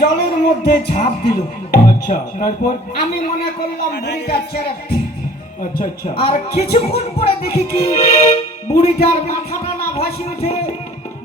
জলের মধ্যে ঝাঁপ দিল। আচ্ছা, তারপর? আমি মনে করলাম বুড়িটা ছেড়ে। আচ্ছা আচ্ছা। আর কিছুক্ষণ পরে দেখি কি বুড়িটার মাথাটা না ভাসি উঠে,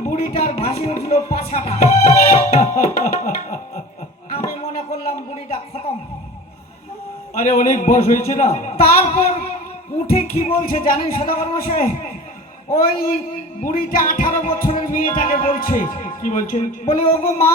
বুড়িটার ভাসি উঠলো পাছাটা। আমি মনে করলাম বুড়িটা খতম। আরে অনেক বয়স হয়েছে না। তারপর উঠে কি বলছে জানেন সদাগর মশাই? ওই বুড়িটা 18 বছরের মেয়েটাকে বলছে। কি বলছে? বলে ওগো মা,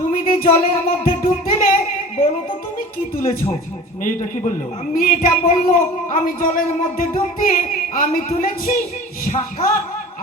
তুমি যে জলের মধ্যে ডুব দিলে, বলো তো তুমি কি তুলেছো? মেয়েটা কি বললো? মেয়েটা বলল আমি জলের মধ্যে ডুব দিয়ে আমি তুলেছি শাঁখা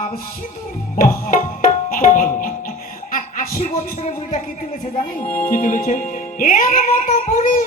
আর সিঁদুর। বাহ, খুব ভালো। আর 80 বছরের বুড়িটা কি তুলেছে জানেন? কি তুলেছে? এর মতো বুড়ি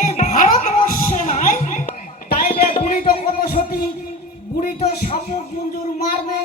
এই ভারতবর্ষে নাই। তাইলে বুড়িটা কত সতী, বুড়িটা শামুক মঞ্জুর মারবে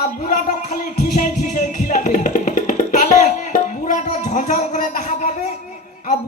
আর বুড়াটা খালি ঠিসাই ঠিসাই খিলাবে। তাহলে বুড়াটা ঝলঝল করে দেখা পাবে আর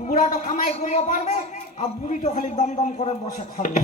বুড়াটা কামাই করতে পারবে আর বুড়িটা খালি দমদম করে বসে খাবে।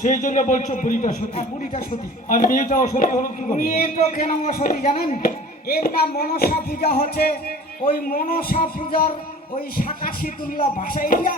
সেই জন্য বলছো বুড়িটা সতী? বুড়িটা সতী। আর মেয়েটা অসতী হলো কি করে? মেয়েটা কেন অসতী জানেন? এর না মনসা পূজা হচ্ছে, ওই মনসা পূজার ওই শাঁখা সিঁদুরলা ভাষাই দিয়া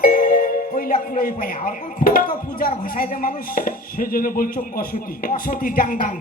ওইলা কুড়াই পায়। আর কোন তো পূজার ভাষায় দে মানুষ, সেই জন্য বলছো অসতী। অসতী ডাং ডাং।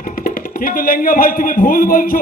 কিন্তু লেঙ্গা ভাই তুমি ভুল বলছো।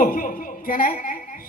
কেন?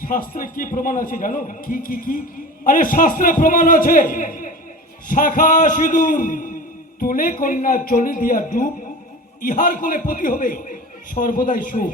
শাস্ত্রে কি প্রমাণ আছে জানো? কি কি কি? আরে শাস্ত্রে প্রমাণ আছে, শাখা সিঁদুর তুলে কন্যা জলে দিয়া ডুব, ইহার কোলে পতি হবে সর্বদাই সুখ।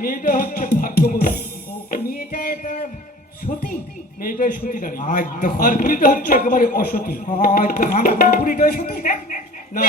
মেয়েটা হচ্ছে ভাগ্যবতী। মেয়েটা এটা সতী? মেয়েটাই সতী নারী। একদম। আর বুড়িটা হচ্ছে একেবারে অসতী। বুড়িটাই সতী না,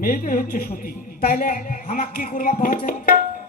মেয়েটাই হচ্ছে সতী। তাইলে আমাকে কি করবা হচ্ছে?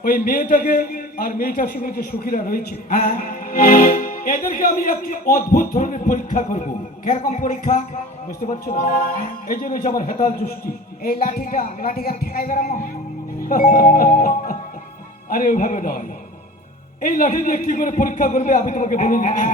ওই মেয়েটাকে আর মেয়েটার সঙ্গে যে সখীরা রয়েছে, হ্যাঁ, এদেরকে আমি একটি অদ্ভুত ধরনের পরীক্ষা করব। কিরকম পরীক্ষা? বুঝতে পারছো? এই যে রয়েছে আমার হেতাল যষ্টি। এই লাঠিটা ঠেকাই বেড়াবো? আরে ওইভাবে নয়, এই লাঠি দিয়ে কি করে পরীক্ষা করবে আমি তোমাকে বলে দিচ্ছি।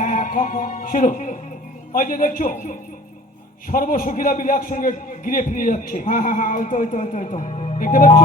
শোনো, ওই যে দেখছো সর্বসখীরা মিলে একসঙ্গে ঘিরে ফিরে যাচ্ছে। হ্যাঁ হ্যাঁ হ্যাঁ, ওই তো ওই তো ওই তো ওই তো দেখতে পাচ্ছ?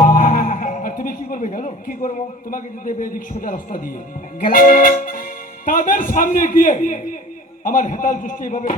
আর তুমি কি করবে জানো? কি করবো? তোমাকে যেতে হবে এদিক সোজা রাস্তা দিয়ে, গেলাম তাদের সামনে গিয়ে আমার হেতাল যষ্টি এভাবে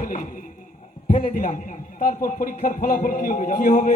ফেলে দিলাম। তারপর পরীক্ষার ফলাফল কি হবে কি হবে?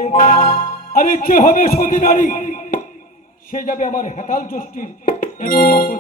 আরে কে হবে সতী নারী, সে যাবে আমার হেতাল যষ্টির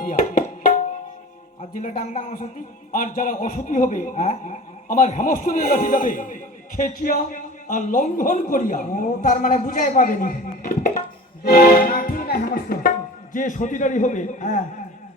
দিয়া। আর দিলে ডাং ডাং অসতী? আর যারা অসতী হবে, হ্যাঁ, আমার হেমস্তদের লাঠি যাবে খেচিয়া আর লঙ্ঘন করিয়া। ও তার মানে বুঝাই পাবেনি। না ঠিক না হেমস্ত। যে সতী নারী হবে হ্যাঁ,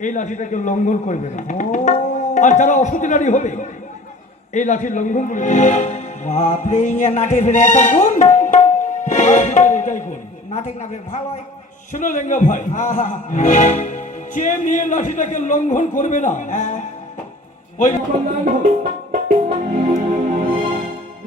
এই লাঠিটাকে লঙ্ঘন করবে না। ও আর যারা অসতী নারী হবে এই লাঠির লঙ্ঘন করবে। বাপরে, ইয়ে নাটে ফিরে এত গুণ। এটাই করি। নাটক না বেশ ভালো হয়। শোনো লেঙ্গা ভাই, আহা, যে মেয়ে লাঠিটাকে লঙ্ঘন করবে না হ্যাঁ, ওই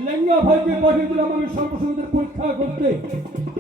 লেঙ্গা ভাইকে পাঠিয়ে দিলাম আমি সর্বসঙ্গীদের পরীক্ষা করতে।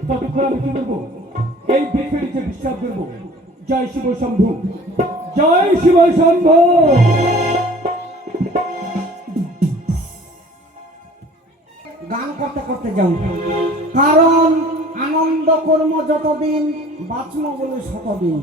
ততক্ষণ আমি কি করবো? এই বৃক্ষের নিচে বিশ্বাস করবো। জয় শিব শম্ভু, জয় শিব শম্ভু। গান করতে করতে যাও, কারণ আনন্দ কর্ম যতদিন বাঁচব বলে শতদিন।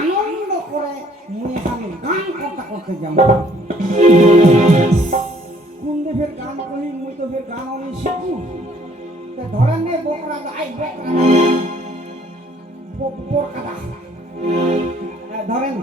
আনন্দ করে মুই এখানে গান করতে করতে যাও। কোন দেশের গান করি মুই তো ফের গান আমি শিখু। ধরেন নে বকরা আই বকরা ধরেন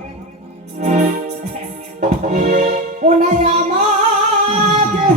ও নাই আমাকে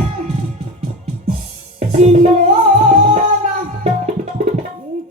চিনলো না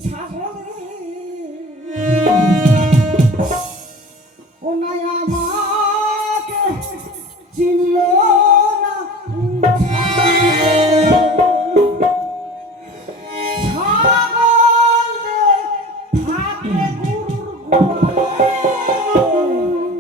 ছাগলে, ও নাই আমাকে চিনলো না ছাগলে থাকে গুরুর গোয়ালে,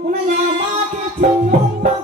ও নাই আমাকে চিনলো না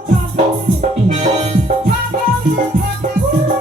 ছাগলে থাকে গুরুর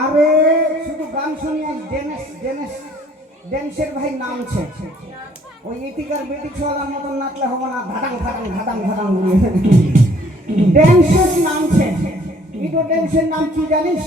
আরে শুধু গান শুনি আজ ড্যান্সের ভাই নামছে ওই ইতিকার বেটি ছোয়ালার মতন নাচলে হবে না ঘাটাং ঘাটাং ঘাটাং ঘাটাং ড্যান্সের নামছে ইডো ড্যান্সের নাম কি জানিস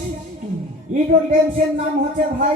ইডো ড্যান্সের নাম হচ্ছে ভাই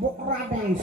বকরা ড্যান্স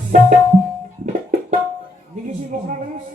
দেখিস বকরা ড্যান্স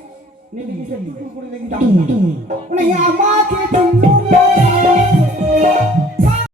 নে দেখিস টুকু করে দেখি মানে আমাকে